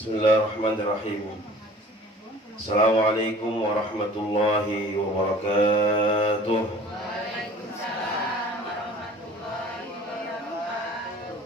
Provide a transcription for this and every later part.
Bismillahirrahmanirrahim. Assalamualaikum warahmatullahi wabarakatuh. Waalaikumsalam warahmatullahi wabarakatuh.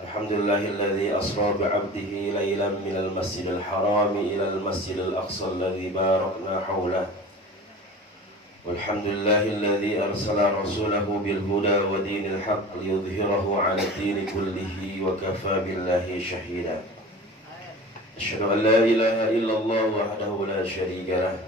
Alhamdulillahilladzi asra bi'abdihi laylan minal masjidil harami ilal masjidil aqsa alladzi barakna hawlahu. Walhamdulillahilladzi arsala rasulahu bil huda wa dinil haqq liyudhhirahu 'ala ad-dini kullihi wa kafaa billahi shahida. Asyhadu an la ilaha illallah wahdahu la syarika lah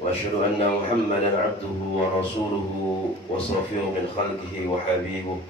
wa asyhadu anna Muhammadan 'abduhu wa rasuluhu wa safiyuhu min khalqihi wa habibuhu.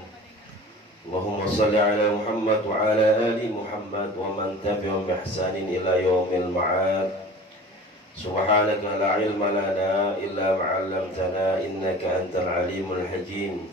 Allahumma shalli 'ala Muhammad wa 'ala ali Muhammad wa man tabi'ahum bi ihsanin ila yaumil ma'ad. Subhanaka la ilma lana illa ma 'allamtana innaka antal alimul hakim.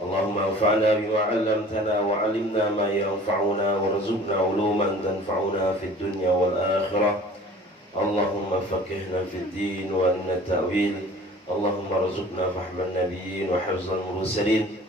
Allahumma anfa'na bima 'allamtana wa 'allimna ma yanfa'una warzuqna 'uluman tanfa'una fid dunya wal akhirah. Allahumma faqihna fid din wa anna ta'wil. Allahumma rzuqna fahman nabiyyin wa hifzal mursalin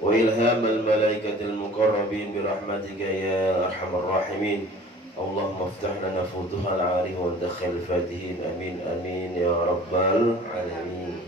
wa ilhamal malaikatil muqarrabin bi rahmatika ya arhamar rahimin. Allahumma aftah lana futuhal 'arif wa dakhil fatihin amin amin ya rabbal alamin.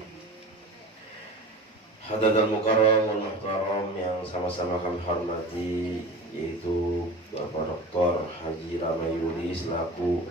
Hadatsal mukarram wal muhtaram yang sama-sama kami hormati, yaitu Bapak Dr. Haji Ramayuli selaku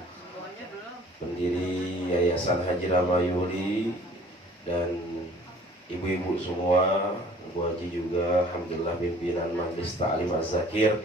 pendiri Yayasan Haji Ramayuli, dan ibu-ibu semua, Bu Haji juga, alhamdulillah pimpinan Majelis Ta'lim Az-Zakir,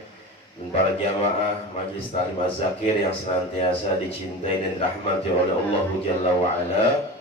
dan para jamaah Majelis Ta'lim Az-Zakir yang senantiasa dicintai dan rahmati oleh Allah Jalla wa'ala.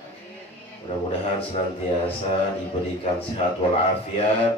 Mudah-mudahan senantiasa diberikan sehat walafiat,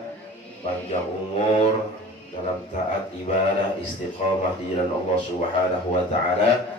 panjang umur dalam taat ibadah, istiqamah di jalan Allah Subhanahu wa ta'ala,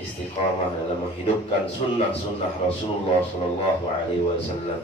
istiqamah dalam menghidupkan sunnah-sunnah Rasulullah Sallallahu Alaihi Wasallam.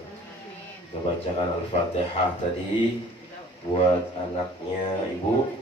Kita bacakan Al-Fatihah tadi buat anaknya Ibu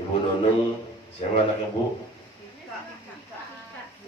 Nunung. Siapa anak Ibu?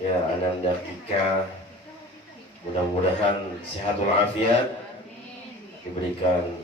Ya, Ananda Kika. Mudah-mudahan sehat walafiat, diberikan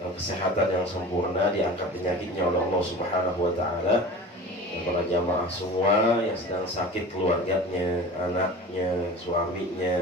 kesehatan yang sempurna, diangkat penyakitnya oleh Allah Subhanahu wa ta'ala. Dan para jamaah semua yang sedang sakit, keluarganya, anaknya, suaminya,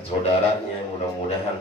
saudaranya, mudah-mudahan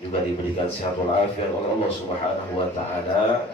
juga diberikan sehat walafiat oleh Allah Subhanahu wa ta'ala.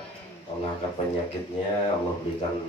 Allah angkat penyakitnya, Allah berikan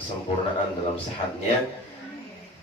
kesempurnaan dalam sehatnya.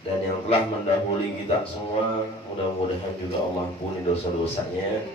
Dan yang telah mendahului kita semua, mudah-mudahan juga Allah ampuni dosa-dosanya.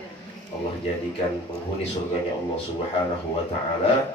Allah jadikan penghuni surganya Allah Subhanahu wa ta'ala,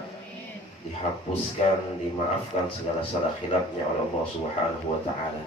dihapuskan, dimaafkan segala salah khilafnya oleh Allah Subhanahu wa ta'ala.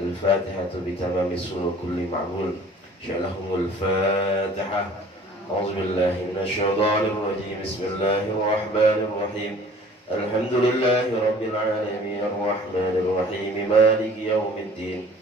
Al-Fatihah bitamami sunu kulli ma'mul. Sya'lahumul Fatihah. A'udzubillahi minasyaitonir rajim. Bismillahirrahmanirrahim. Alhamdulillahi rabbil alamin arrahmanir rahim maliki yaumiddin.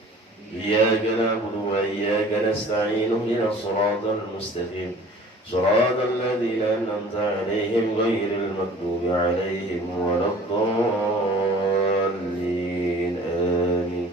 Iyyaka na'budu wa iyyaka nasta'in ihdinas siratal mustaqim. Siratal ladzina an'amta 'alaihim ghairil maghdubi 'alaihim waladdallin. Amin.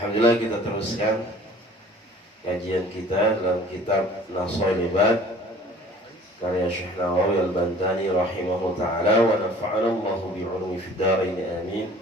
Alhamdulillah, kita teruskan kajian kita dalam kitab Nashaul Ibad karya Syekh Nawawi Al-Bantani rahimahullah ta'ala, wa nafa'ana Allahu bi'ulumi fid dharain amin.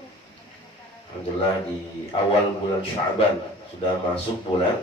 Alhamdulillah, di awal bulan Sya'ban, sudah masuk bulan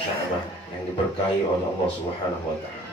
Sya'ban yang diberkahi oleh Allah Subhanahu wa ta'ala.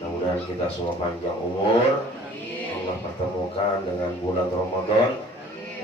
Mudah-mudahan kita semua panjang umur, Allah pertemukan dengan bulan Ramadan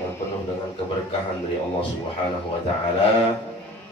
yang penuh dengan keberkahan dari Allah Subhanahu wa ta'ala.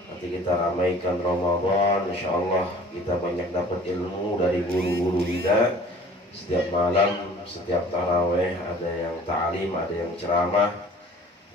Nanti kita ramaikan Ramadan, insyaallah kita banyak dapat ilmu dari guru-guru kita. Setiap malam, setiap taraweh ada yang ta'lim, ada yang ceramah.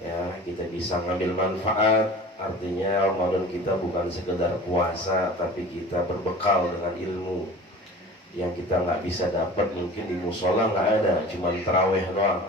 Ya, kita bisa ngambil manfaat. Artinya Ramadan kita bukan sekedar puasa, tapi kita berbekal dengan ilmu yang kita nggak bisa dapat mungkin di musola, nggak ada, cuma taraweh doang.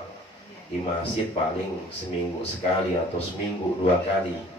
Di masjid paling seminggu sekali atau seminggu 2 kali.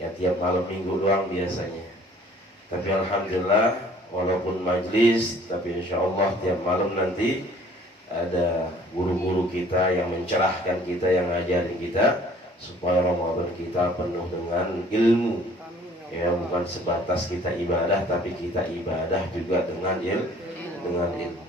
Ya, tiap malam minggu doang biasanya. Tapi alhamdulillah, walaupun majlis, tapi insya Allah tiap malam nanti ada guru-guru kita yang mencerahkan kita, yang ngajarin kita, supaya Ramadan kita penuh dengan ilmu. Ya, bukan sebatas kita ibadah, tapi kita ibadah juga dengan ilmu. dengan ilmu.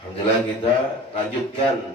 Alhamdulillah, kita lanjutkan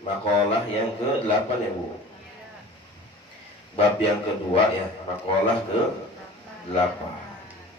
makalah yang ke-8 ya Bu. Bab yang kedua ya, makalah ke-8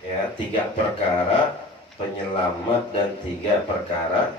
ya, 3 perkara penyelamat dan 3 perkara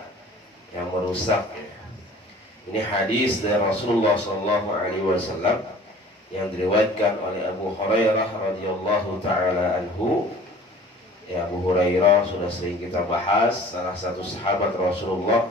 yang merusak ya. Ini hadis dari Rasulullah SAW yang diriwayatkan oleh Abu Hurairah radhiyallahu taala anhu. Ya, Abu Hurairah sudah sering kita bahas, salah satu sahabat Rasulullah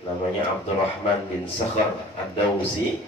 namanya Abdurrahman bin Sakhr Ad-Dawsi.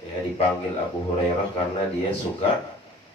Ya, dipanggil Abu Hurairah karena dia suka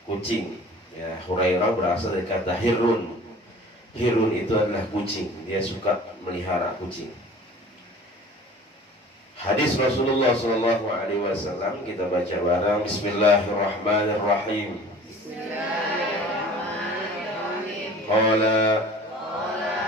kucing. Ya, Hurairah berasal dari kata hirun. Hirun itu adalah kucing. Dia suka melihara kucing. Hadis Rasulullah SAW kita baca bareng. Bismillahirrahmanirrahim. Qala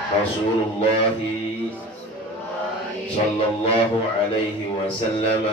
Rasulullah sallallahu alaihi wasallam,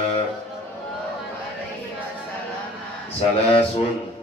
salasun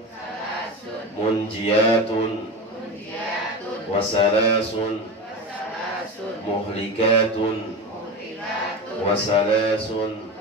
munjiyatun wa salasun muhlikatun wa salasun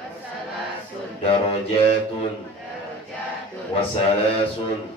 darajatun wa salasun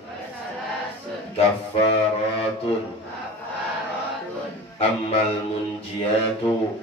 kaffaratun. Ammal munjiyatu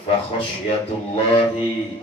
fa khasyatullahi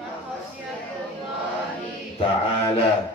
ta'ala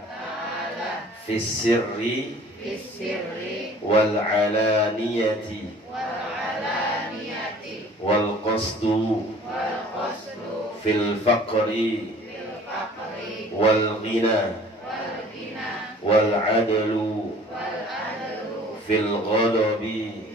fis sirri wal alaniyati wal qasdu fil faqri wal ghina wal adlu fil ghadabi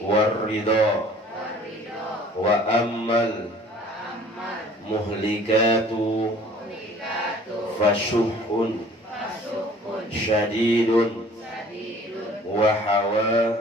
wal ridha. Wa ammal muhlikatu fashuhun syadidun wa hawa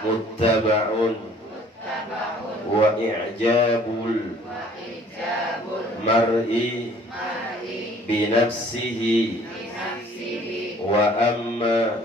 muttaba'un wa i'jabul mar'i binafsihi. Wa amma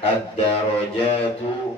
ad-darajatu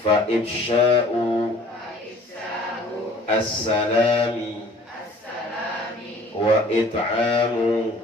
fa ifsha'u as-salami wa it'amu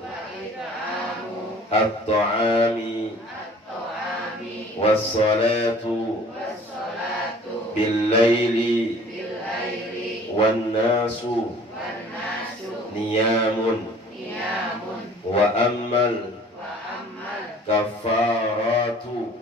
at-ta'ami was-salatu bil-laili wan-nasu niyamun. Wa ammal kafaratu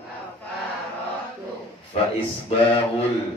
fa isbaghul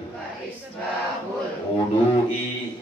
wudu'i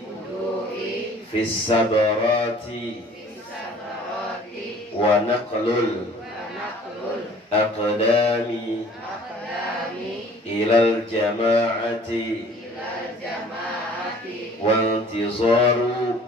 fis sabarati wa naqlul aqdami ilal jama'ati wa intizaru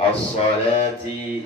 as-salati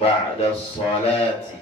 ba'da as-salati.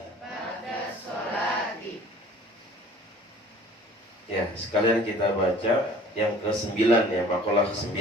Ya, sekalian kita baca yang ke-9 ya, makalah ke-9.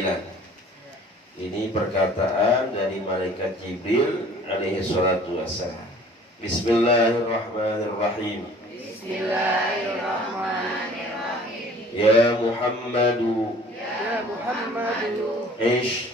Ini perkataan dari malaikat Jibril alaihi salatu wassalam. Bismillahirrahmanirrahim. Bismillahirrahmanirrahim. Ya Muhammadu, Ya Muhammadu, ish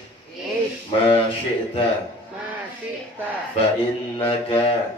ma syi'ta fa innaka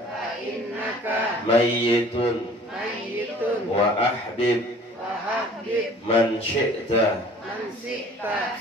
mayyitun wa ahbib man syi'ta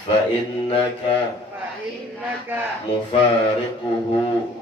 fa innaka mufariquhu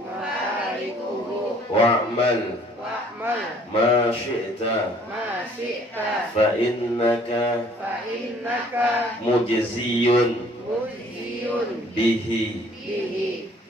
wa'mal ma syi'ta fa innaka mujziyun bihi.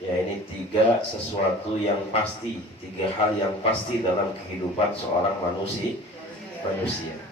Ya, ini 3 sesuatu yang pasti, 3 hal yang pasti dalam kehidupan seorang manusia.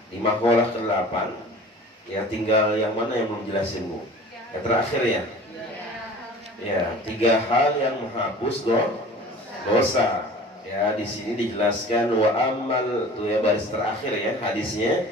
Di makalah ke-8 ya, tinggal yang mana yang belum jelasin Bu? Yang terakhir ya. Ya, 3 hal yang menghapus dosa. Ya, di sini dijelaskan wa amal, tuh ya baris terakhir ya hadisnya.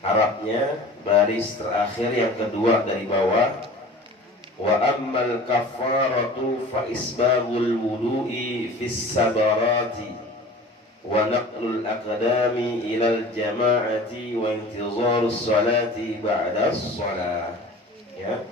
Arabnya baris terakhir yang kedua dari bawah. Wa ammal kafaratu fa isbaghul wudu'i fis sabarati. wa naqlul aqdami ilal jama'ati wa intizarus salati ba'das shalah. Ya.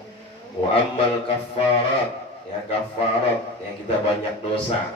Wa ammal kafarat, ya kafarat yang kita banyak dosa.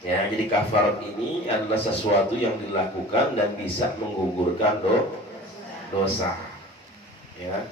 Ya, jadi kafarat ini adalah sesuatu yang dilakukan dan bisa menggugurkan dosa. Ya.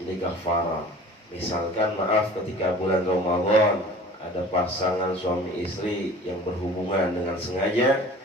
Jadi kafarat. Misalkan maaf ketika bulan Ramadan ada pasangan suami istri yang berhubungan dengan sengaja,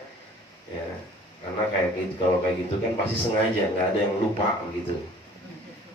ya, karena kayak gitu, kalau kayak gitu kan pasti sengaja, nggak ada yang lupa gitu.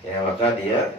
Ya, maka dia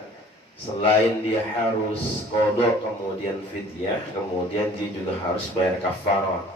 selain dia harus qada kemudian fidyah, kemudian dia juga harus bayar kafarat.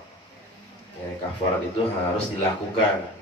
Ya, kafarat itu harus dilakukan.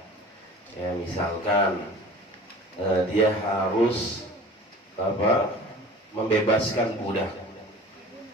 Ya, misalkan dia harus membebaskan budak.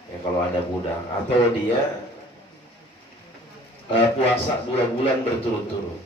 Ya, kalau ada budak, atau dia puasa 2 bulan berturut-turut.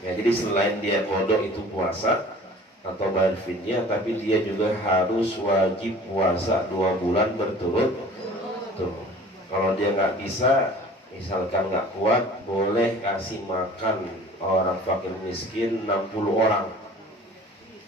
Ya, jadi selain dia qada itu puasa atau bayar fidyah, tapi dia juga harus wajib puasa 2 bulan berturut-turut. Kalau dia nggak bisa, misalkan nggak kuat, boleh kasih makan orang fakir miskin 60 orang.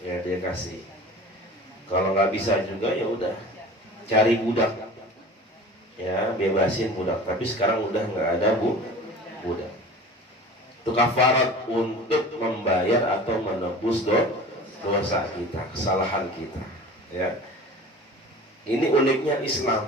Ya, dia kasih. Kalau nggak bisa juga ya udah cari budak, ya bebasin budak. Tapi sekarang udah nggak ada budak. Itu kafarat untuk membayar atau menebus dosa kita, kesalahan kita. Ya, ini uniknya Islam,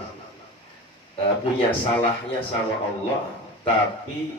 punya salahnya sama Allah, tapi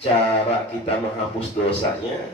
cara kita menghapus dosanya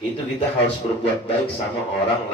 itu kita harus berbuat baik sama orang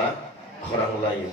lain.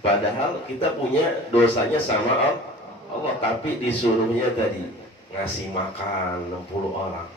Padahal kita punya dosanya sama Allah, tapi disuruhnya tadi ngasih makan 60 orang,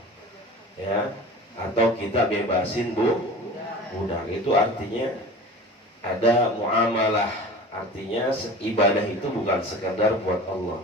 ya, atau kita bebasin budak. Itu artinya ada muamalah, artinya ibadah itu bukan sekadar buat Allah,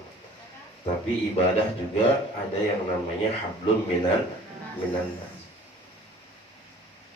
tapi ibadah juga ada yang namanya hablum minan.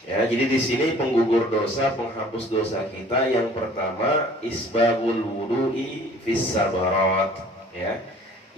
Ya, jadi di sini penggugur dosa, penghapus dosa kita yang pertama isbabul wudu'i fis sabarat. Ya,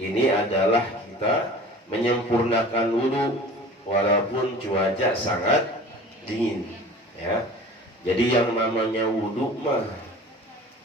ini adalah kita menyempurnakan wudu walaupun cuaca sangat dingin. Ya, jadi yang namanya wudu mah,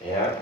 ya,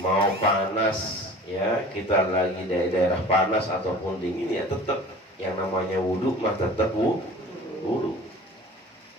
mau panas, ya, kita lagi di daerah panas ataupun dingin, ya tetap yang namanya wudu mah tetap wudu.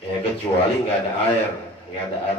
Ya, kecuali nggak ada air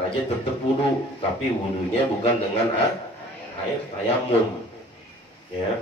aja tetap wudu, tapi wudunya bukan dengan air tayamum. Ya,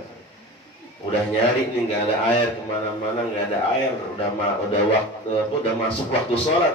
udah nyari nih nggak ada air, kemana-mana nggak ada air, udah masuk waktu sholat,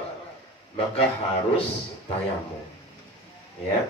maka harus tayamum. Ya,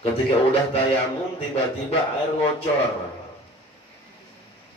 ketika udah tayamum tiba-tiba air ngocor,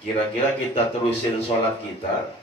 kira-kira kita terusin sholat kita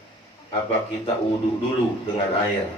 apa kita wudu dulu dengan air?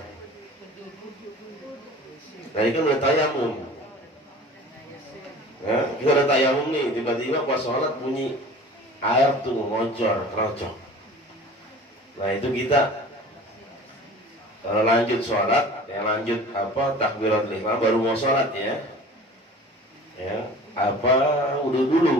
Tadi kan udah tayamum, ya, kita udah tayamum nih, tiba-tiba pas sholat bunyi air tuh ngocor, kerocok. Nah itu kita kalau lanjut sholat, ya lanjut takbiratul ihram baru mau sholat, ya, wudu dulu.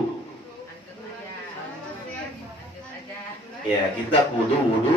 Ya, kita wudu dulu.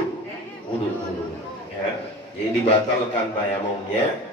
Ya, jadi dibatalkan tayamumnya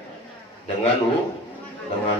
dengan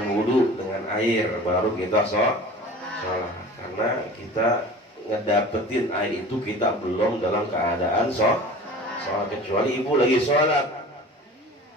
wudu dengan air, baru kita sholat. Karena kita ngedapetin air itu kita belum dalam keadaan sholat, kecuali ibu lagi sholat,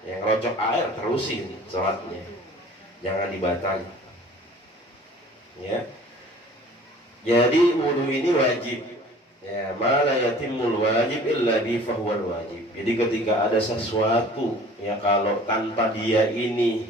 yang rocok air terusin sholatnya, jangan dibatali. Ya, jadi wudu ini wajib. Ya, mala yatimul wajib illa bi fahuwal wajib. Jadi ketika ada sesuatu, ya, kalau tanpa dia ini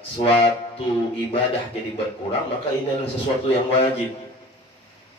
suatu ibadah jadi berkurang, maka ini adalah sesuatu yang wajib.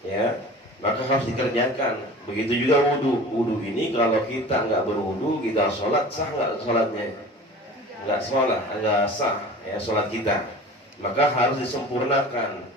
Ya, maka harus dikerjakan. Begitu juga wudu ini kalau kita nggak berwudu, kita sholat, sah nggak sholatnya? Nggak sah, ya, sholat kita. Maka harus disempurnakan.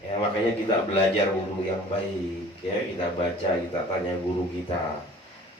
Ya, makanya kita belajar wudu yang baik, ya, kita baca, kita tanya guru kita,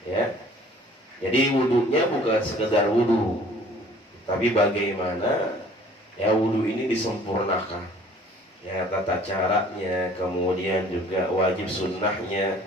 ya. Jadi wudunya bukan sekedar wudu, tapi bagaimana, ya, wudu ini disempurnakan, ya, tata caranya, kemudian juga wajib sunnahnya,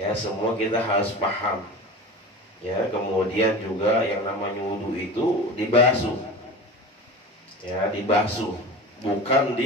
Ya, semua kita harus paham. Ya, kemudian juga yang namanya wudu itu dibasuh. Ya, dibasuh, bukan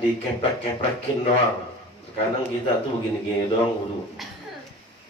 dikeprek-keprekin doang. Sekarang kita tuh begini-gini doang wudu.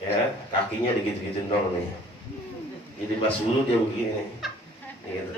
Ya, kakinya digigit-gigitin doang nih. Jadi basuh wudu dia begini. Gitu.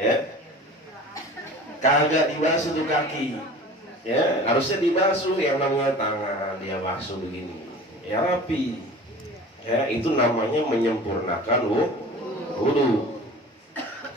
Ya, kagak dibasuh tuh kaki. Ya, harusnya dibasuh, yang namanya tangan dia basuh begini. Ya, rapi. Ya, itu namanya menyempurnakan wudu.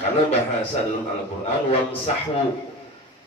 Karena bahasa dalam Al-Qur'an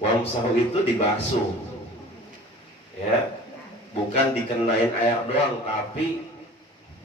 wamsahu itu dibasuh. Ya, bukan dikenain air doang, tapi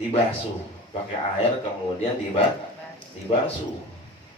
dibasuh. Pakai air kemudian dibasuh.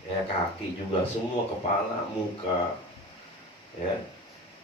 Ya, kaki juga semua, kepala, muka. Ya.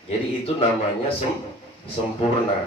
Jadi itu namanya sempurna.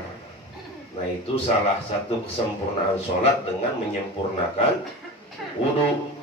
Nah, itu salah satu kesempurnaan sholat dengan menyempurnakan wudu.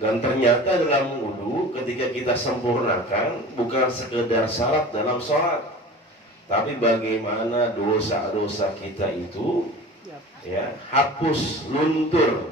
Dan ternyata dalam wudu ketika kita sempurnakan bukan sekedar syarat dalam sholat, tapi bagaimana dosa-dosa kita itu ya hapus, luntur,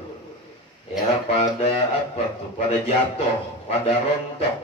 ya pada pada jatuh, pada rontok.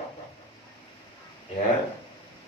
Ya,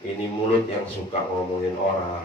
ini mulut yang suka ngomongin orang,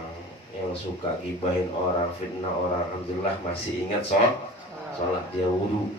yang suka gibahin orang, fitnah orang, alhamdulillah masih ingat sholat dia wudu.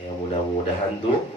Ya, mudah-mudahan tuh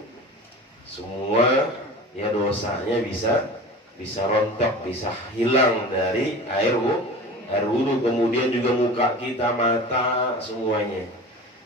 semua ya dosanya bisa rontok, bisa hilang dari air wudu. Kemudian juga muka kita, mata, semuanya,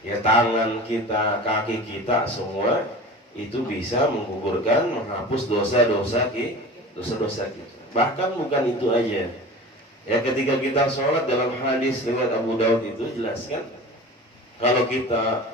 ya tangan kita, kaki kita, semua itu bisa menggugurkan, menghapus dosa-dosa kita. Bahkan bukan itu aja. Ya, ketika kita sholat dalam hadis riwayat Abu Daud itu jelaskan, kalau kita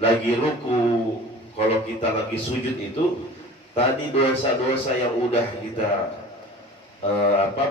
lagi ruku, kalau kita lagi sujud itu tadi dosa-dosa yang udah kita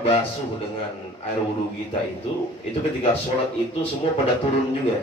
basuh dengan air wudu kita itu ketika sholat itu semua pada turun juga.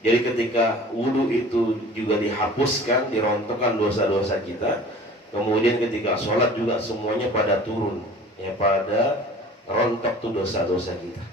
Jadi ketika wudu itu juga dihapuskan, dirontokkan dosa-dosa kita, kemudian ketika sholat juga semuanya pada turun, ya pada rontok tuh dosa-dosa kita.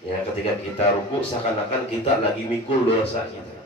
Ya, ketika kita ruku seakan-akan kita lagi mikul dosa kita.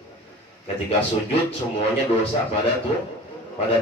Ketika sujud semuanya dosa pada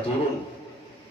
turun,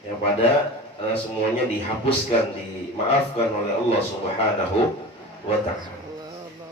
ya pada semuanya dihapuskan, dimaafkan oleh Allah Subhanahu wa Ta'ala.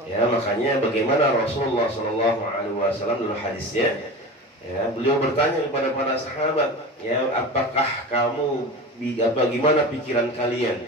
Ya, makanya bagaimana Rasulullah SAW dalam hadisnya, ya, beliau bertanya kepada para sahabat, ya, apakah kamu gimana pikiran kalian,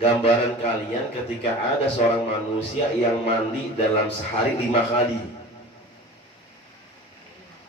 gambaran kalian ketika ada seorang manusia yang mandi dalam sehari 5 kali.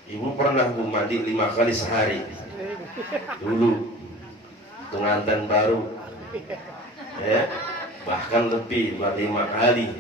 Ibu pernah mandi 5 kali sehari dulu, pengantin baru, ya, bahkan lebih 5 kali,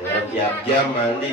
ya, tiap jam mandi,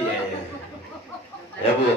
ya Bu,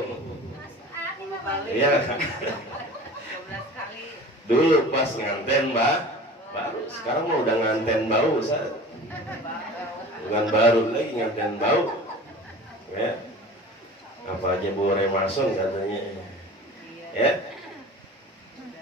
ya. Dulu pas nganten baru, sekarang mau udah nganten bau, bukan baru lagi, nganten bau, ya. Apa aja Bu Remason katanya, ya.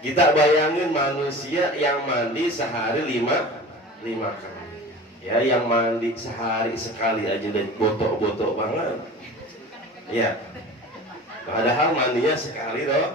Kita bayangin manusia yang mandi sehari 5 kali, ya, yang mandi sehari sekali aja udah botok-botok banget, ya. Padahal mandinya sekali doang,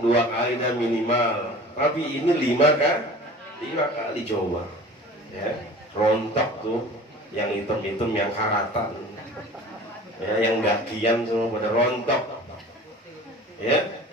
2 kali dah minimal, tapi ini 5 kali coba, ya. Rontok tuh, yang hitam-hitam, yang karatan, ya, yang gakian semua pada rontok, ya.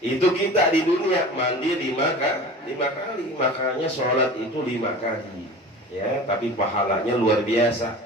Itu kita di dunia mandi 5 kali, makanya sholat itu 5 kali, ya. Tapi pahalanya luar biasa,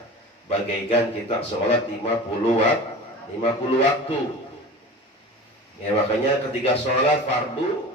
bagaikan kita sholat 50 waktu, ya. Makanya ketika sholat fardu,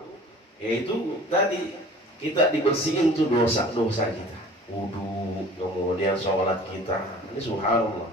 yaitu tadi kita dibersihin tuh dosa-dosa kita, wudu, kemudian sholat kita, ini subhanallah,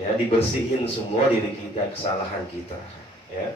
ya, dibersihin semua diri kita, kesalahan kita, ya.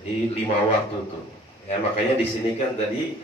Jadi 5 waktu tuh, ya. Makanya di sini kan tadi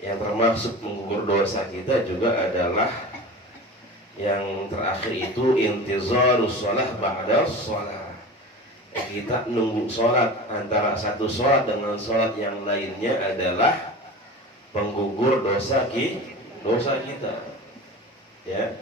yang termasuk menggugur dosa kita juga adalah yang terakhir itu intizarus shalah ba'da shalah. Kita nunggu sholat, antara satu sholat dengan sholat yang lainnya adalah penggugur dosa kita. Ya,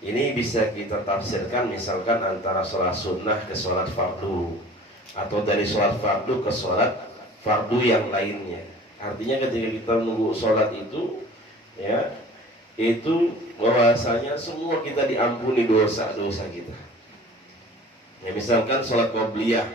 ini bisa kita tafsirkan misalkan antara sholat sunnah ke sholat fardu, atau dari sholat fardu ke sholat fardu yang lainnya. Artinya ketika kita menunggu sholat itu, ya, itu bahwasanya semua kita diampuni dosa-dosa kita. Ya, misalkan sholat qobliyah,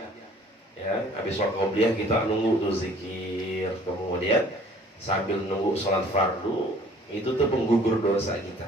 ya, habis sholat qobliyah kita nunggu tuh zikir, kemudian sambil nunggu sholat fardu, itu tuh penggugur dosa kita.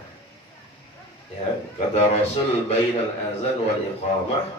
Ya, kata Rasul, bainal azan wal iqamah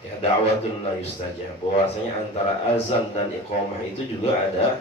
ya da'watun la yustajab. Bahwasanya antara azan dan iqamah itu juga ada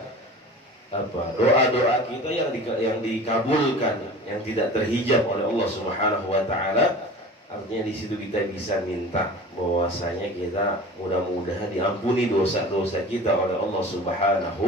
doa-doa kita yang dikabulkan, yang tidak terhijab oleh Allah Subhanahu wa taala. Artinya di situ kita bisa minta bahwasanya kita mudah-mudahan diampuni dosa-dosa kita oleh Allah Subhanahu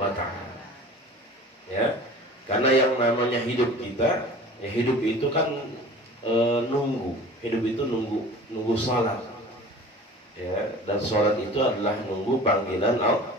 wa taala. Ya, karena yang namanya hidup kita, ya hidup itu kan nunggu, hidup itu nunggu sholat, ya, dan sholat itu adalah nunggu panggilan Allah.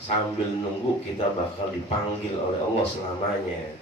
Sambil nunggu kita bakal dipanggil oleh Allah selamanya,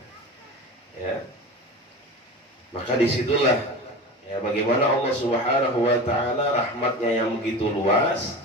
ya. Maka disitulah, ya, bagaimana Allah Subhanahu wa taala rahmatnya yang begitu luas,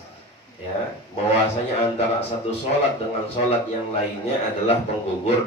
ya, bahwasanya antara satu sholat dengan sholat yang lainnya adalah penggugur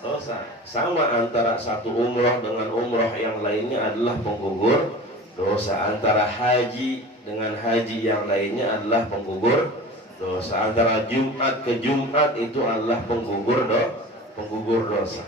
dosa. Sama antara satu umroh dengan umroh yang lainnya adalah penggugur dosa. Antara haji dengan haji yang lainnya adalah penggugur dosa. Antara Jumat ke Jumat itu adalah penggugur dosa.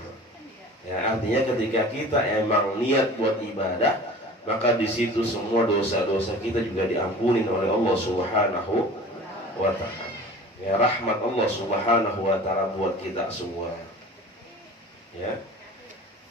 Ya, artinya ketika kita emang niat buat ibadah, maka di situ semua dosa-dosa kita juga diampuni oleh Allah Subhanahu wa ta'ala. Ya, rahmat Allah Subhanahu wa ta'ala buat kita semua. Ya,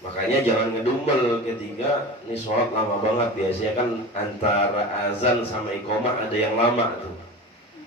makanya jangan ngedumel ketika ini sholat lama banget. Biasanya kan antara azan sama iqamah ada yang lama tuh.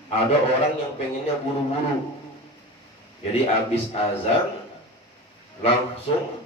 Ada orang yang pengennya buru-buru, jadi habis azan langsung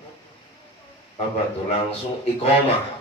langsung iqamah.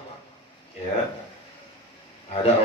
Ya, ada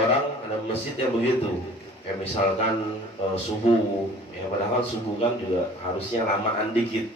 masjid yang begitu. Ya, misalkan subuh, ya, padahal subuh kan juga harusnya lamaan dikit.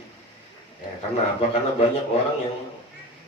Ya, karena apa? Karena banyak orang yang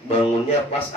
bangunnya pas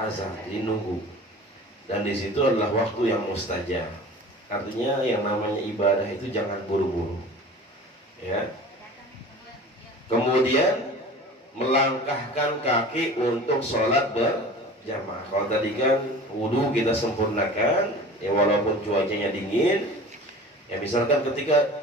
azan, jadi nunggu. Dan di situ adalah waktu yang mustajab. Artinya yang namanya ibadah itu jangan buru-buru. Ya. Kemudian melangkahkan kaki untuk sholat berjamaah. Kalau tadi kan wudhu kita sempurnakan, ya, walaupun cuacanya dingin. Ya, misalkan ketika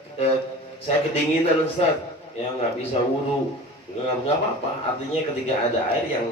saya kedinginan, Ustaz, ya nggak bisa wudhu, nggak apa-apa. Artinya ketika ada air yang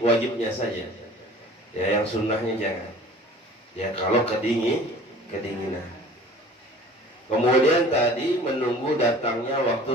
wajibnya saja, ya, yang sunnahnya jangan. Ya, kalau kedinginan. Kemudian tadi menunggu datangnya waktu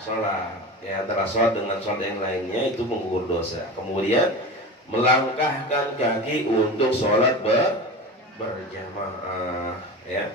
sholat. Ya, antara sholat dengan sholat yang lainnya itu penggugur dosa. Kemudian melangkahkan kaki untuk sholat berjamaah. Ya,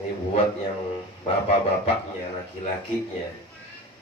ini buat yang bapak-bapaknya, laki-lakinya.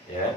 Ya,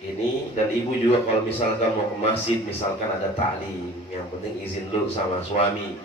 ini dan ibu juga kalau misalkan mau ke masjid, misalkan ada taklim, yang penting izin dulu sama suami.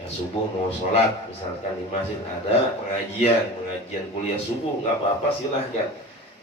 Ya, subuh mau sholat, misalkan di masjid ada pengajian kuliah subuh, nggak apa-apa, silahkan.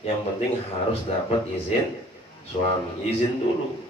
Yang penting harus dapat izin suami, izin dulu.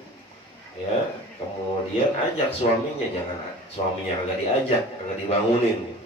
Ya, kemudian ajak suaminya, jangan suaminya kagak diajak, kagak dibangunin.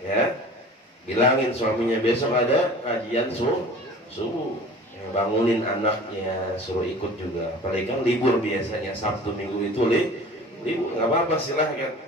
Ya, bilangin suaminya besok ada kajian subuh. Bangunin anaknya, suruh ikut juga. Apalagi kan libur biasanya Sabtu Minggu itu libur, nggak apa-apa, silahkan.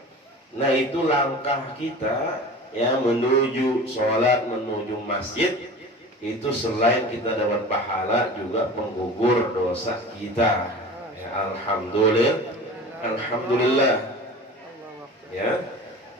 Nah, itu langkah kita, ya, menuju sholat, menuju masjid. Itu selain kita dapat pahala juga penggugur dosa kita. Ya, alhamdulillah. Ya,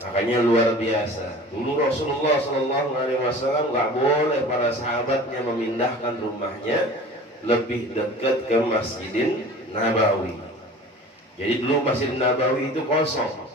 makanya luar biasa. Dulu Rasulullah SAW nggak boleh para sahabatnya memindahkan rumahnya lebih dekat ke Masjidin Nabawi. Jadi dulu Masjid Nabawi itu kosong.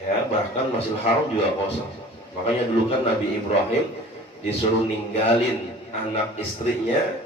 Ya, bahkan Masjidil Haram juga kosong. Makanya dulu kan Nabi Ibrahim disuruh ninggalin anak istrinya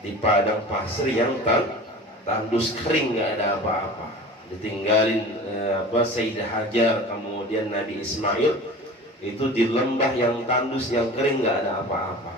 di padang pasir yang tandus kering, nggak ada apa-apa. Ditinggalin Sayyidah Hajar, kemudian Nabi Ismail itu di lembah yang tandus yang kering, nggak ada apa-apa.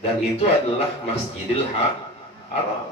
dan itu adalah Masjidil Haram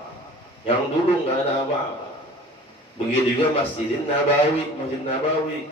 yang dulu nggak ada apa-apa. Begitu juga Masjid Nabawi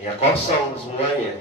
ya kosong semuanya.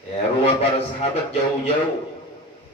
Ya, rumah para sahabat jauh-jauh.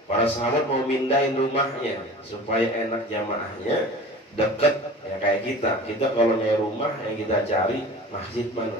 Para sahabat mau mindahin rumahnya supaya enak jamaahnya, dekat ya kayak kita kalau nyari rumah yang kita cari masjid mana,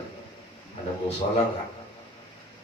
ada musola nggak?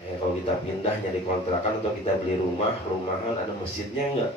Ya, kalau kita pindah nyari kontrakan atau kita beli rumahan ada masjidnya nggak?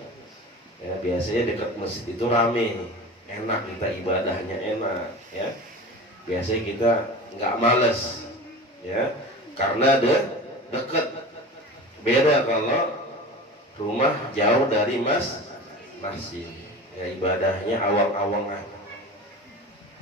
Ya, biasanya dekat masjid itu rame, enak kita ibadahnya enak ya. Biasanya kita nggak males ya karena dekat. Beda kalau rumah jauh dari masjid ya, ibadahnya awang-awangan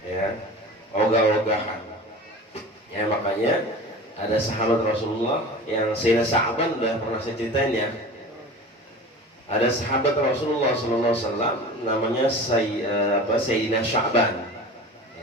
ya, ogah-ogahan ya. Makanya ada sahabat Rasulullah yang Sayyidina Sya'ban udah pernah saya ceritain ya. Ada sahabat Rasulullah SAW namanya Sayyidina Sya'ban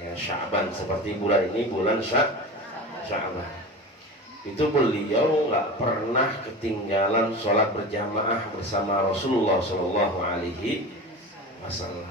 ya, Sya'ban seperti bulan ini bulan Sya'ban. Itu beliau nggak pernah ketinggalan sholat berjamaah bersama Rasulullah Shallallahu Alaihi Wasallam.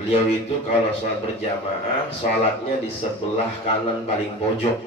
Beliau itu kalau sholat berjamaah, sholatnya di sebelah kanan paling pojok,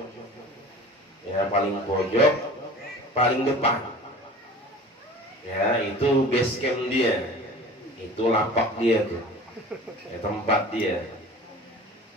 ya paling pojok, paling depan. Ya itu base camp dia, itu lapak dia tuh, ya, tempat dia.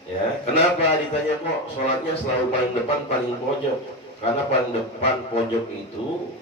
Ya kenapa ditanya kok sholatnya selalu paling depan paling pojok? Karena paling depan pojok itu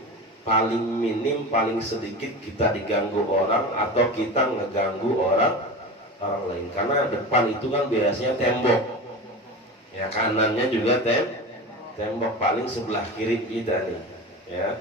paling minim, paling sedikit kita diganggu orang atau kita ngeganggu orang lain. Karena depan itu kan biasanya tembok, ya kanannya juga tembok, paling sebelah kiri kita nih, ya.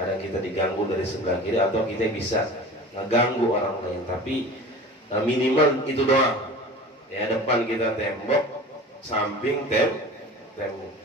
Kadang kita diganggu dari sebelah kiri atau kita bisa ngeganggu orang lain. Tapi minimal itu doang. Ya depan kita tembok, samping tembok.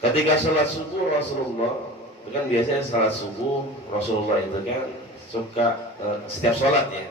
Ketika sholat subuh Rasulullah, itu kan biasanya sholat subuh Rasulullah itu kan suka setiap sholat ya,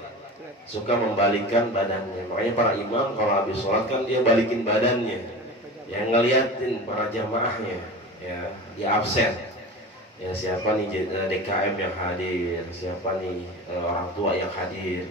suka membalikkan badannya. Makanya para imam kalau habis sholat kan dia balikin badannya, yang ngeliatin para jamaahnya, ya di absen. Ya siapa nih DKM yang hadir, siapa nih orang tua yang hadir.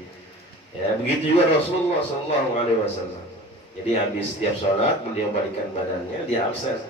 Ya begitu juga Rasulullah SAW. Jadi habis setiap sholat beliau balikan badannya, dia absen.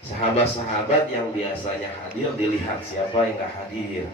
Sahabat-sahabat yang biasanya hadir dilihat siapa yang nggak hadir,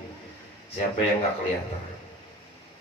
siapa yang nggak kelihatan.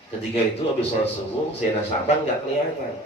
Ketika itu habis sholat subuh, Sayyidina Sya'ban nggak kelihatan.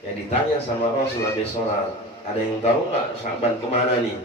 Ya ditanya sama Rasul habis sholat, ada yang tahu nggak Sya'ban kemana nih?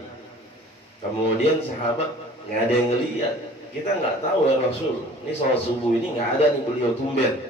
Kemudian sahabat nggak ada yang ngelihat. Kita nggak tahu ya Rasul, ini sholat subuh ini nggak ada nih beliau tumben.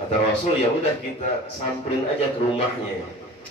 Kata Rasul ya udah kita samperin aja ke rumahnya,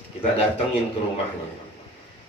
kita datengin ke rumahnya.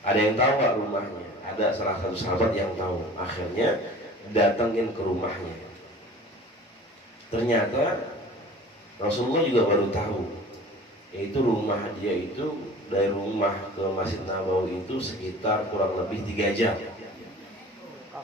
Ada yang tahu nggak rumahnya? Ada salah satu sahabat yang tahu. Akhirnya datengin ke rumahnya. Ternyata Rasulullah juga baru tahu, yaitu rumah dia itu dari rumah ke Masjid Nabawi itu sekitar kurang lebih 3 jam.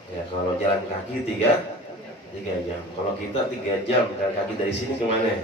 Ya kalau jalan kaki 3 jam. Kalau kita 3 jam jalan kaki dari sini kemana?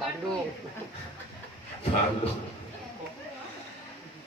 Bandung.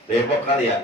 Depok kali ya?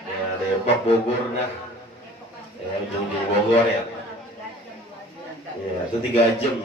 Ya Depok, Bogor dah. Ya ujung-ujung Bogor ya. Ya itu 3 jam.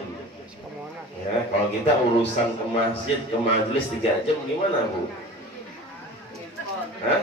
Ya kalau kita urusan ke masjid, ke majelis 3 jam gimana Bu? Hah?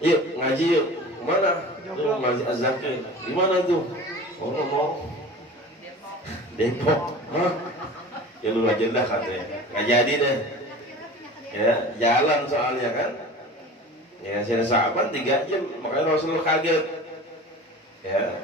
Yuk ngaji yuk. Kemana? Tuh Masjid Az-Zakir. Gimana tuh? Mau Depok. Hah? Ya lu aja dah katanya. Nggak jadi deh. Ya jalan soalnya kan. Ya Sayyidina Sya'ban 3 jam, makanya Rasulullah kaget. Ya.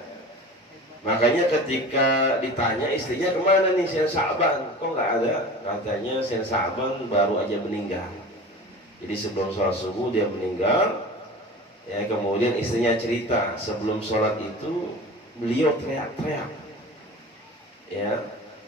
Makanya ketika ditanya istrinya kemana nih Sayyidina Sya'ban, kok nggak ada? Katanya Sayyidina Sya'ban baru aja meninggal. Jadi sebelum sholat subuh dia meninggal. Ya kemudian istrinya cerita sebelum sholat itu beliau teriak-teriak. Ya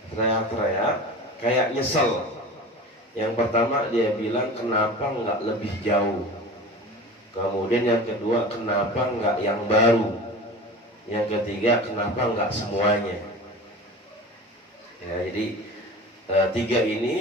teriak-teriak kayak nyesel. Yang pertama dia bilang kenapa nggak lebih jauh. Kemudian yang kedua kenapa nggak yang baru. Yang ketiga kenapa nggak semuanya. Ya jadi 3 ini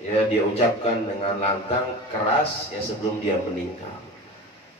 ya dia ucapkan dengan lantang keras ya sebelum dia meninggal.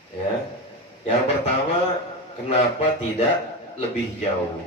Ya yang pertama kenapa tidak lebih jauh.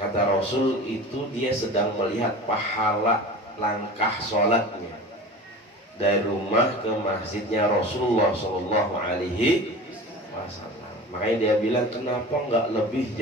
Kata Rasul itu dia sedang melihat pahala langkah sholatnya dari rumah ke masjidnya Rasulullah Shallallahu Alaihi Wasallam. Makanya dia bilang, kenapa nggak lebih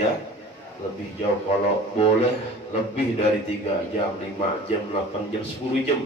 jauh, kalau boleh lebih dari 3 jam, 5 jam, 8 jam, 10 jam.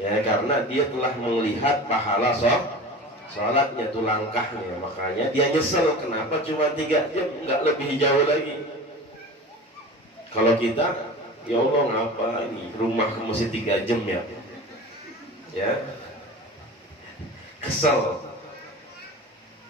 Ya, karena dia telah melihat pahala sholatnya tuh, langkahnya. Makanya dia nyesel kenapa cuma 3 jam, nggak lebih jauh lagi. Kalau kita, ya Allah ngapa ini rumah ke masjid 3 jam ya kesel.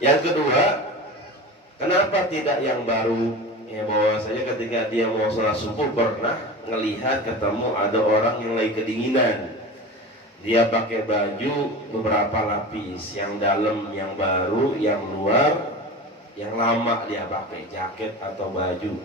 Yang kedua, kenapa tidak yang baru? Ya bahwasanya ketika dia mau sholat subuh pernah ngelihat ketemu ada orang yang lagi kedinginan. Dia pakai baju beberapa lapis, yang dalam yang baru, yang luar yang lama dia pakai jaket atau baju.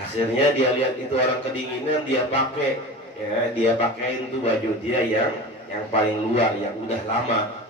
Akhirnya dia lihat itu orang kedinginan, dia pakai, ya dia pakaiin tuh baju dia yang paling luar, yang udah lama.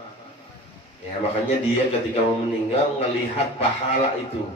Ya makanya dia ketika mau meninggal ngelihat pahala itu,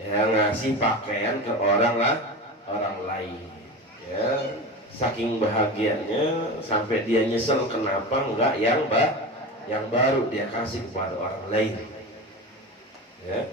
ya ngasih pakaian ke orang lain. Ya saking bahagianya sampai dia nyesel kenapa enggak yang baru dia kasih kepada orang lain. Ya.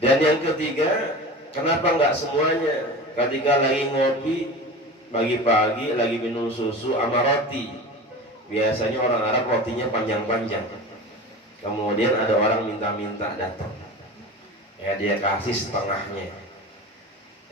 Dan yang ketiga, kenapa enggak semuanya? Ketika lagi ngopi pagi-pagi, lagi minum susu sama roti. Biasanya orang Arab rotinya panjang-panjang. Kemudian ada orang minta-minta datang. Ya dia kasih setengahnya.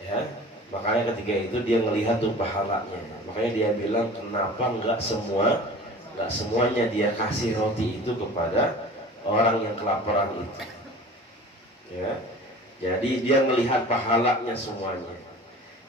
Ya, makanya ketika itu dia ngelihat tuh pahalanya. Makanya dia bilang, kenapa enggak semuanya dia kasih roti itu kepada orang yang kelaparan itu. Ya. Jadi dia melihat pahalanya semuanya.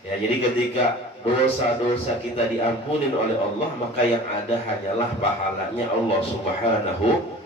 Ya, jadi ketika dosa-dosa kita diampunin oleh Allah, maka yang ada hanyalah pahalanya Allah Subhanahu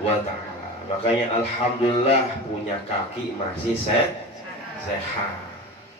wa ta'ala. Makanya alhamdulillah punya kaki masih sehat.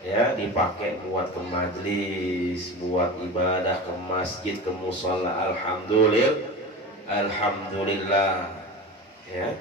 Ya, dipakai buat ke majlis, buat ibadah, ke masjid, ke mushola. Alhamdulillah. Ya.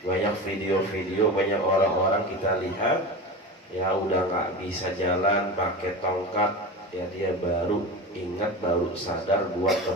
Banyak video-video, banyak orang-orang kita lihat ya udah nggak bisa jalan pakai tongkat, ya dia baru ingat, baru sadar buat ke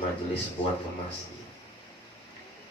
majelis, buat ke masjid.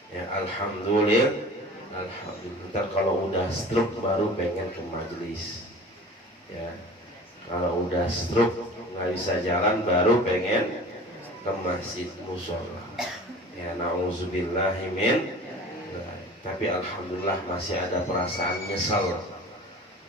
Ya alhamdulillah. Ntar kalau udah stroke baru pengen ke majelis. Ya kalau udah stroke nggak bisa jalan baru pengen ke masjid mushola. Ya na'udzubillahi min. Tapi alhamdulillah masih ada perasaan nyesal.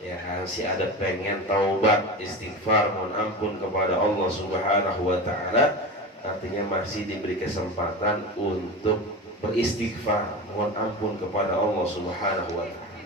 Ya masih ada pengen taubat, istighfar, mohon ampun kepada Allah Subhanahu wa ta'ala. Artinya masih diberi kesempatan untuk beristighfar, mohon ampun kepada Allah Subhanahu wa ta'ala.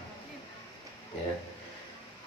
Ya.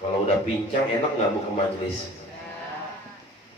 Kalau udah pincang enak nggak bu ke majelis?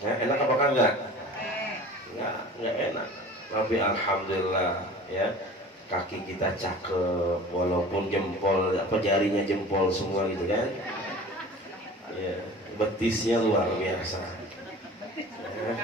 Ya, enak apakah enggak? Enggak enak. Tapi alhamdulillah ya, kaki kita cakep walaupun jempol jarinya jempol semua gitu kan. Ya, betisnya luar biasa. Ya.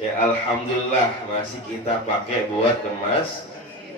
Ya alhamdulillah masih kita pakai buat kemas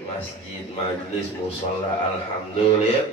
masjid, majlis, mushola. Alhamdulillah.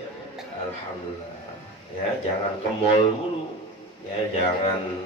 Ya jangan ke mall mulu. Ya jangan.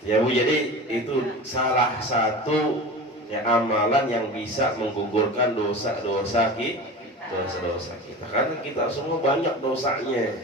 Ya bu, jadi itu salah satu ya amalan yang bisa menggugurkan dosa-dosa kita. Karena kita semua banyak dosanya.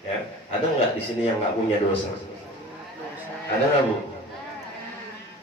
Ya, ada nggak di sini yang nggak punya dosa? Ada nggak bu?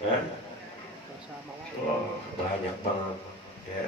Ya? Oh, banyak banget. Ya.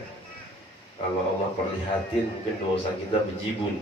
Kalau Allah perlihatin mungkin dosa kita bejibun.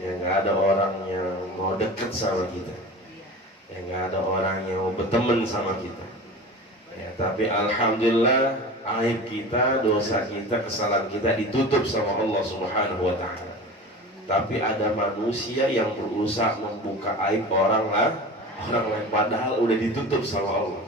Ya nggak ada orang yang mau deket sama kita. Ya nggak ada orang yang mau berteman sama kita. Ya, tapi alhamdulillah aib kita, dosa kita, kesalahan kita ditutup sama Allah Subhanahu wa ta'ala. Tapi ada manusia yang berusaha membuka aib orang lain padahal udah ditutup sama Allah.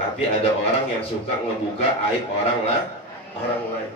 Tapi ada orang yang suka ngebuka aib orang lain.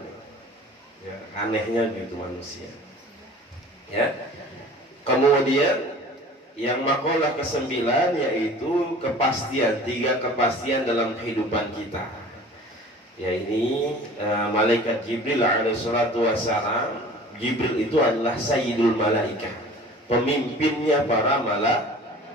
Ya, anehnya gitu manusia. Ya. Kemudian yang makalah ke-9 yaitu kepastian, 3 kepastian dalam kehidupan kita. Ya ini malaikat Jibril alaihissalatu wassalam. Jibril itu adalah sayyidul malaikah, pemimpinnya para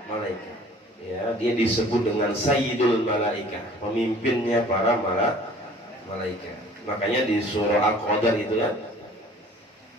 malaikat. Ya, dia disebut dengan sayyidul malaikah, pemimpinnya para malaikat. Makanya di surah Al-Qadar itu kan,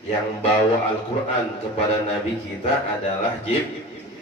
yang bawa Al-Quran kepada Nabi kita adalah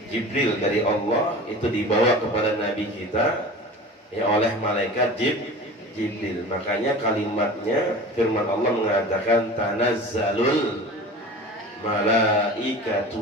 Jibril dari Allah, itu dibawa kepada Nabi kita ya oleh malaikat Jibril. Makanya kalimatnya firman Allah mengatakan tanazzalul malaikatu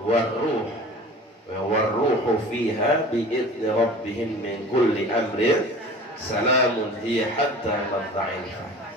warruh warruhu fiha bi'idni rabbihim min kulli amrin salamun hiya hatta matla'il fajr.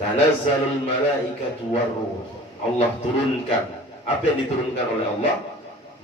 Tanazzalul malaikatu warruh, Allah turunkan. Apa yang diturunkan oleh Allah?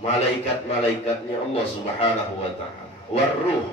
Malaikat-malaikatnya Allah Subhanahu wa taala. Warruh,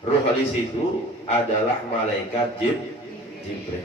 ruh di situ adalah malaikat Jibril.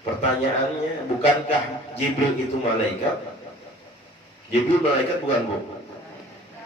Pertanyaannya, bukankah Jibril itu malaikat? Jibril malaikat bukan, Bu?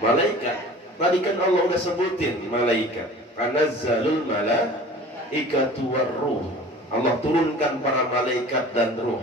Malaikat. Tadi kan Allah udah sebutin malaikat. Tanazzalul malaikatu warruh, Allah turunkan para malaikat dan ruh.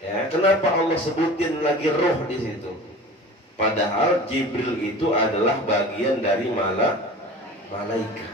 Ya, kenapa Allah sebutin lagi ruh di situ? Padahal Jibril itu adalah bagian dari malaikat.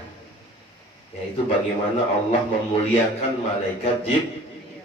Yaitu bagaimana Allah memuliakan malaikat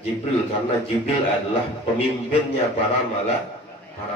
Jibril, karena Jibril adalah pemimpinnya para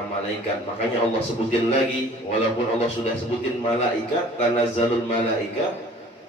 malaikat. Makanya Allah sebutin lagi, walaupun Allah sudah sebutin malaikat, tanazzalul malaikat,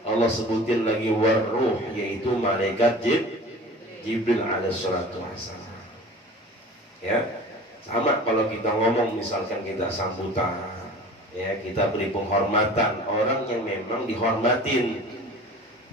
Allah sebutin lagi warruh, yaitu malaikat Jibril alaihissalatu wassalam. Ya, sama kalau kita ngomong, misalkan kita sambutan, ya kita beri penghormatan orang yang memang dihormatin.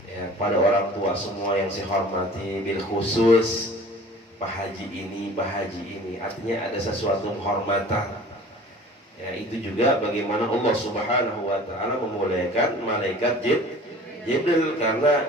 Ya, pada orang tua semua yang saya hormati, bil khusus Pak Haji ini, Pak Haji ini, artinya ada sesuatu penghormatan. Ya, itu juga bagaimana Allah Subhanahu wa taala memuliakan malaikat Jibril, karena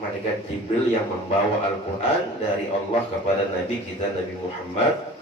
malaikat Jibril yang membawa Al-Quran dari Allah kepada Nabi kita, Nabi Muhammad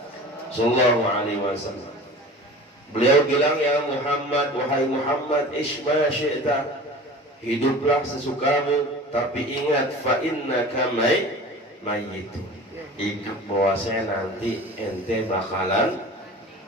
sallallahu alaihi wasallam. Beliau bilang, ya Muhammad, wahai Muhammad, ish ma syi'ta, hiduplah sesukamu, tapi ingat fa innaka mayyitu, ingat bahwasanya nanti ente bakalan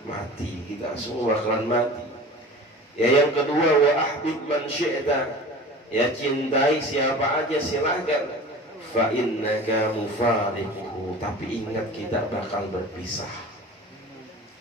mati, kita semua bakalan mati. Ya, yang kedua, wa ahbib man syi'ta, ya cintai siapa aja silahkan, fa innaka mufariquhu, tapi ingat kita bakal berpisah.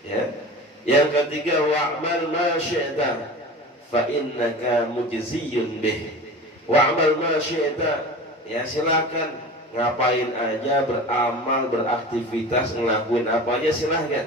Ya, yang ketiga, wa'mal ma syi'ta fa innaka mujziyun bih, wa'mal ma syi'ta, ya silakan ngapain aja, beramal, beraktivitas, ngelakuin apa aja silahkan,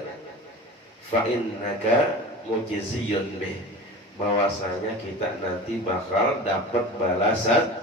fa innaka mujziyun bih, bahwasanya kita nanti bakal dapat balasannya.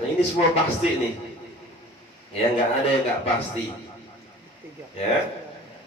Nah, ini semua pasti nih. Ya, nggak ada yang nggak pasti. Ya,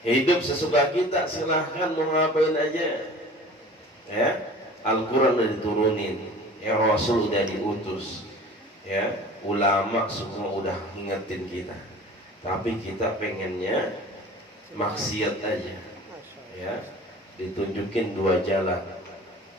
hidup sesuka kita, silahkan mau ngapain aja. Ya, Al-Quran udah diturunin, ya Rasul udah diutus, ya ulama semua udah ngingetin kita, tapi kita pengennya maksiat aja. Ya, ditunjukin dua jalan.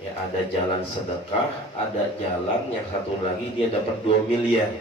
Ya, ada jalan sedekah, ada jalan yang satu lagi dia dapat 2 miliar.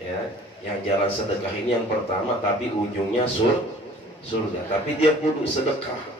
Ya, yang jalan sedekah ini yang pertama, tapi ujungnya surga, tapi dia kudu sedekah.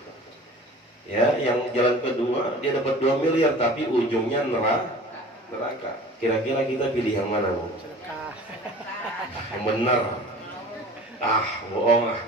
Ya, yang jalan kedua dia dapat 2 miliar, tapi ujungnya neraka. Kira-kira kita pilih yang mana, Bu? Yang benar. Bohong ah.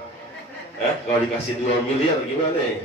Kalau dikasih 2 miliar gimana ya?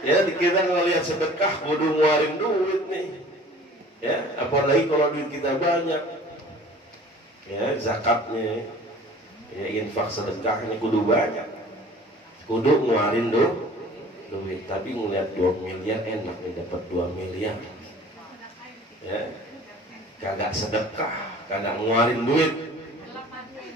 Ya, kita ngelihat sedekah kudu ngeluarin duit nih. Ya, apalagi kalau duit kita banyak. Ya, zakatnya, ya infak sedekahnya kudu banyak. Kudu ngeluarin duit. Tapi ngelihat 2 miliar enak nih, dapat 2 miliar. Ya, kagak sedekah, kagak ngeluarin duit.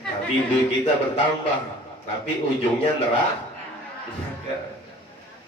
Tapi duit kita bertambah, tapi ujungnya neraka.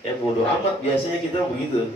Ya bodoh amat, biasanya kita begitu.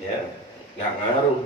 Ya, nggak ngaruh.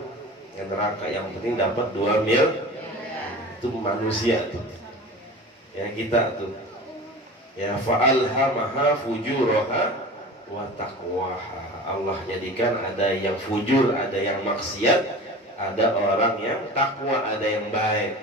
Yang neraka, yang penting dapat 2 miliar. Itu manusia tuh. Ya, kita tuh. Ya, fa'alhamaha fujuraha wa taqwaha. Allah jadikan ada yang fujur, ada yang maksiat, ada orang yang takwa, ada yang baik.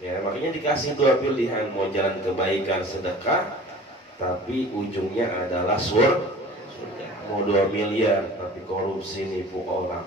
Ya, makanya dikasih dua pilihan, mau jalan kebaikan sedekah, tapi ujungnya adalah surga. Mau 2 miliar tapi korupsi nipu orang,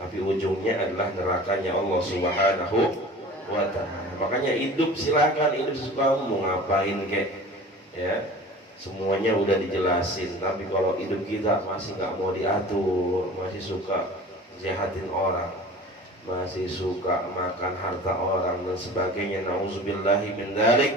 tapi ujungnya adalah nerakanya Allah Subhanahu wa ta'ala. Makanya hidup silakan hidup sesuka mau ngapain kek, ya semuanya udah dijelasin. Tapi kalau hidup kita masih nggak mau diatur, masih suka jahatin orang, masih suka makan harta orang dan sebagainya, nauzubillahi min dzalik,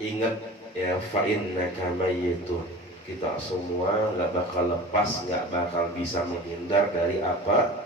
ingat ya, fa innaka mayyitun. Kita semua nggak bakal lepas, nggak bakal bisa menghindar dari apa?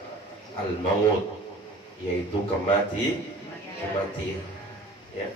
Al-maut, yaitu kematian. Ya.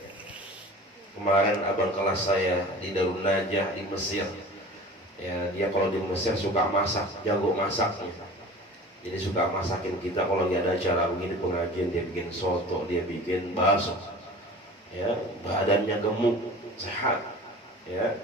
Kemarin abang kelas saya di Darun Najah di Mesir, ya dia kalau di Mesir suka masak, jago masaknya. Jadi suka masakin kita kalau nggak ada acara begini pengajian, dia bikin soto, dia bikin bakso. Ya, badannya gemuk, sehat. Ya.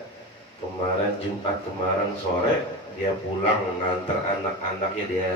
Kemarin Jumat kemarin sore dia pulang nganter anak-anaknya, dia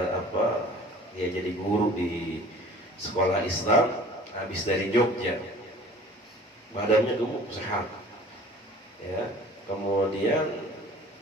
jadi guru di sekolah Islam habis dari Jogja, badannya gemuk sehat. Ya, kemudian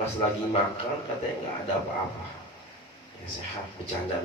pas lagi makan katanya nggak ada apa-apa, ya sehat, bercanda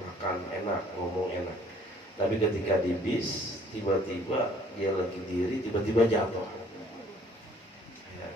makan enak, ngomong enak. Tapi ketika di bis tiba-tiba dia lagi diri, tiba-tiba jatuh.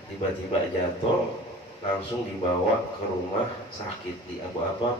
Tiba-tiba jatuh, langsung dibawa ke rumah sakit,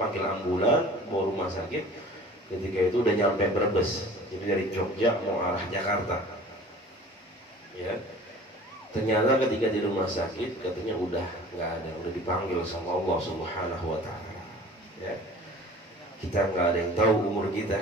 panggil ambulan, bawa rumah sakit. Ketika itu udah nyampe Brebes, jadi dari Jogja mau arah Jakarta. Ya, ternyata ketika di rumah sakit katanya udah nggak ada, udah dipanggil sama Allah Subhanahu wa ta'ala. Ya, kita nggak ada yang tahu umur kita.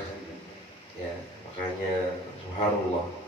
Ya, makanya subhanallah.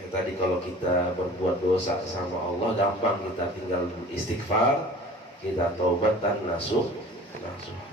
Tadi kalau kita berbuat dosa sama Allah gampang, kita tinggal istighfar, kita taubat dan nasuh.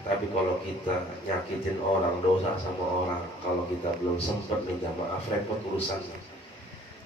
Tapi kalau kita nyakitin orang, dosa sama orang, kalau kita belum sempat minta maaf, repot urusannya.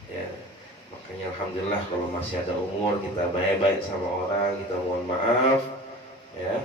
Ya, makanya alhamdulillah kalau masih ada umur kita baik-baik sama orang, kita mohon maaf, ya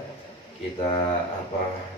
kita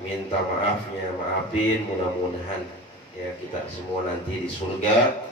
minta maafnya, maafin, mudah-mudahan ya kita semua nanti di surga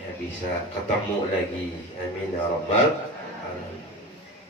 ya bisa ketemu lagi, amin ya rabbal alamin.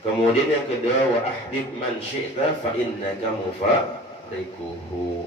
Kemudian yang kedua, wa ahbib man syi'ta fa innaka mufariquhu.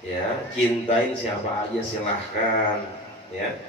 Ya, cintain siapa aja silahkan. Ya,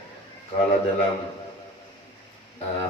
kalau dalam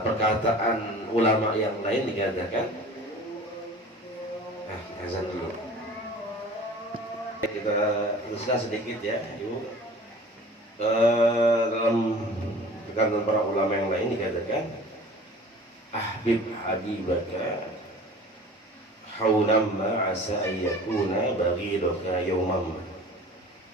perkataan ulama yang lain dikatakan, azan dulu. Kita teruskan sedikit ya, yuk. Dalam perkataan para ulama yang lain dikatakan, ahbib habibaka haulamma asa ayyakuna baghidaka yawman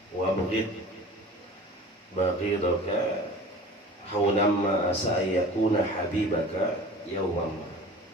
wa baghid baghidaka haulamma asa ayyakuna habibaka yawman.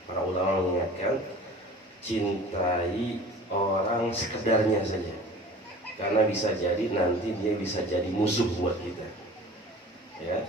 Para ulama mengingatkan, cintai orang sekedarnya saja, karena bisa jadi nanti dia bisa jadi musuh buat kita. Ya.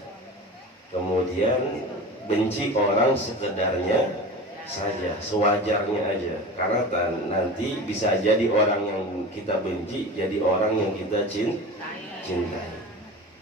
Kemudian benci orang sekedarnya saja, sewajarnya aja, karena nanti bisa jadi orang yang kita benci jadi orang yang kita cintai.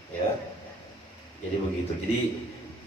Ya, jadi begitu. Jadi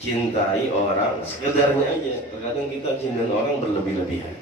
cintai orang sekedarnya aja. Terkadang kita cintai orang berlebih-lebihan.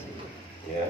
Ya,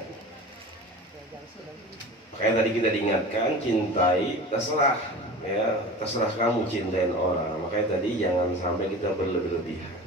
makanya tadi kita diingatkan, cintai terserah. Ya, terserah kamu cintain orang. Makanya tadi jangan sampai kita berlebih-lebihan.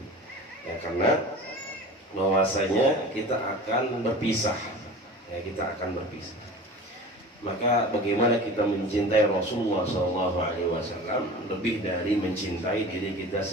Ya, karena bahwasanya kita akan berpisah. Ya, kita akan berpisah. Maka bagaimana kita mencintai Rasulullah SAW lebih dari mencintai diri kita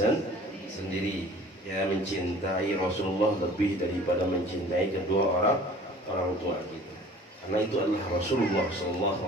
sendiri. Ya, mencintai Rasulullah lebih daripada mencintai kedua orang tua kita. Karena itu adalah Rasulullah SAW.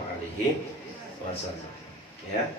Ya,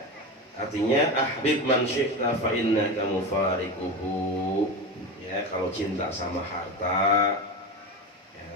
artinya ahbib man syi'ta fa innaka mufariquhu. Ya, kalau cinta sama harta, ya,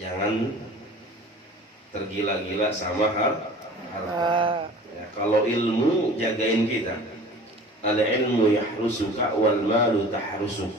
jangan tergila-gila sama harta. Ya, kalau ilmu jagain kita, al ilmu yahrusuka wal malu tahrusuk.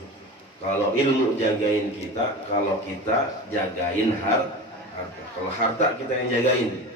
Kalau ilmu jagain kita, kalau kita jagain harta. harta. Kalau harta kita yang jagain,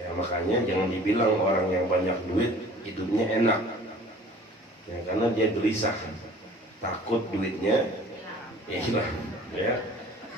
ya makanya jangan dibilang orang yang banyak duit hidupnya enak, ya karena dia gelisah, takut duitnya ya hilang, ya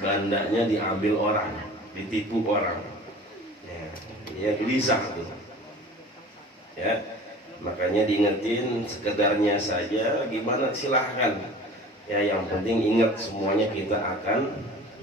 bandanya diambil orang, ditipu orang, ya dia gelisah tuh, ya makanya diingetin sekedarnya saja gimana silahkan, ya yang penting ingat semuanya kita akan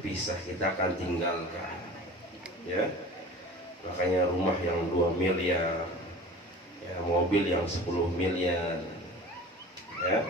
pisah, kita akan tinggalkan, ya makanya rumah yang 2 miliar, ya mobil yang 10 miliar, ya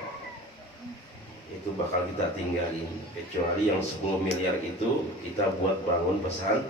itu bakal kita tinggalin, kecuali yang 10 miliar itu kita buat bangun pesantren,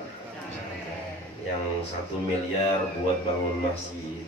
yang 1 miliar buat bangun masjid,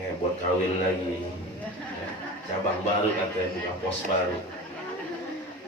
ya buat kawin lagi, ya, cabang baru katanya, buka pos baru,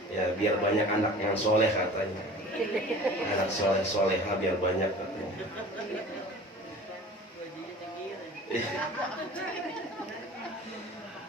ya biar banyak anak yang soleh katanya, anak soleh-soleha biar banyak katanya.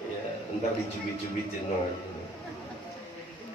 Ya, ntar dicubit-cubitin dong.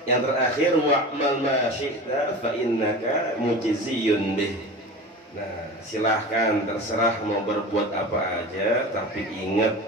Yang terakhir, wa'mal ma syi'ta fa innaka mujziyun bih. Nah, silahkan terserah mau berbuat apa aja, tapi ingat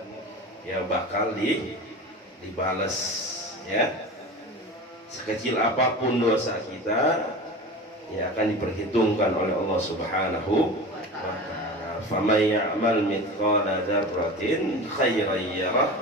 ya bakal dibales, ya. Sekecil apapun dosa kita, ya akan diperhitungkan oleh Allah Subhanahu wa ta'ala. Faman ya'mal mithqala dzarratin khairan yarah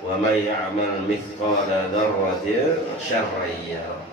wa may ya'mal mithqala dzarratin syarran yarah.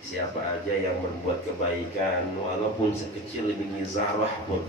Siapa aja yang berbuat kebaikan walaupun sekecil biji zarah pun.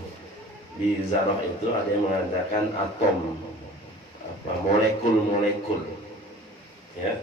Di zarah itu ada yang mengatakan atom, molekul-molekul, ya.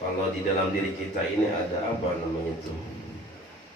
Kalau di dalam diri kita ini ada apa namanya itu,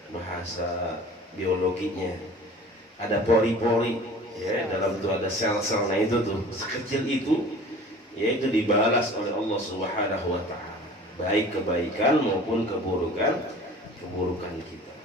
bahasa biologinya, ada pori-pori, ya, dalam itu ada sel-sel. Nah itu tuh sekecil itu, ya itu dibalas oleh Allah Subhanahu wa ta'ala, baik kebaikan maupun keburukan kita,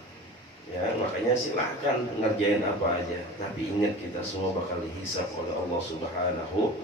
ya. Makanya silahkan ngerjain apa aja, tapi ingat kita semua bakal dihisab oleh Allah Subhanahu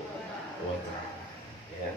wa ta'ala, ya.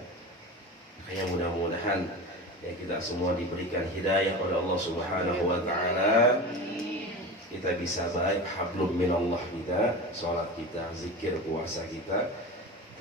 Makanya mudah-mudahan ya kita semua diberikan hidayah oleh Allah Subhanahu wa ta'ala, kita bisa baik hablum minallah kita, sholat kita, zikir, puasa kita,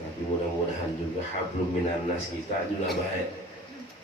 tapi mudah-mudahan juga hablum minannas kita juga baik,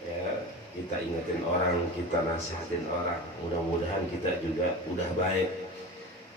ya. Kita ingetin orang, kita nasihatin orang, mudah-mudahan kita juga udah baik,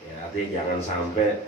ya. Artinya jangan sampai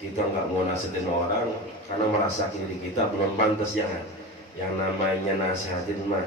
kita nggak mau nasihatin orang karena merasa diri kita belum pantas, jangan. Yang namanya nasihatin mah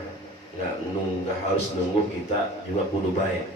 nggak harus nunggu kita juga kudu baik,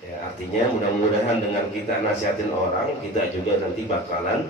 ya. Artinya mudah-mudahan dengan kita nasihatin orang, kita juga nanti bakalan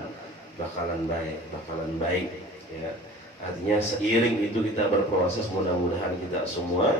baik, ya. Artinya seiring itu kita berproses, mudah-mudahan kita semua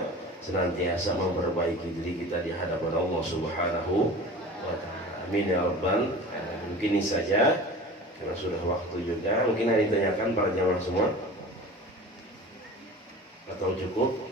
senantiasa memperbaiki diri kita di hadapan Allah Subhanahu wa ta'ala. Amin ya rabbal alamin. Mungkin ini saja karena sudah waktu juga. Mungkin ada ditanyakan para jamaah semua atau cukup?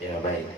Ya baik.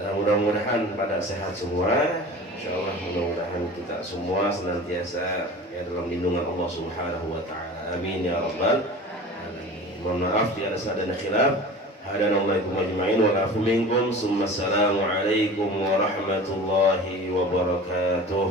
Mudah-mudahan pada sehat semua. Insyaallah mudah-mudahan kita semua senantiasa ya dalam lindungan Allah Subhanahu wa ta'ala. Amin ya rabbal alamin. Mohon maaf jika ada salah dan khilaf. Hadanallahu ajma'in wa afu minkum. Assalamu alaikum warahmatullahi wabarakatuh.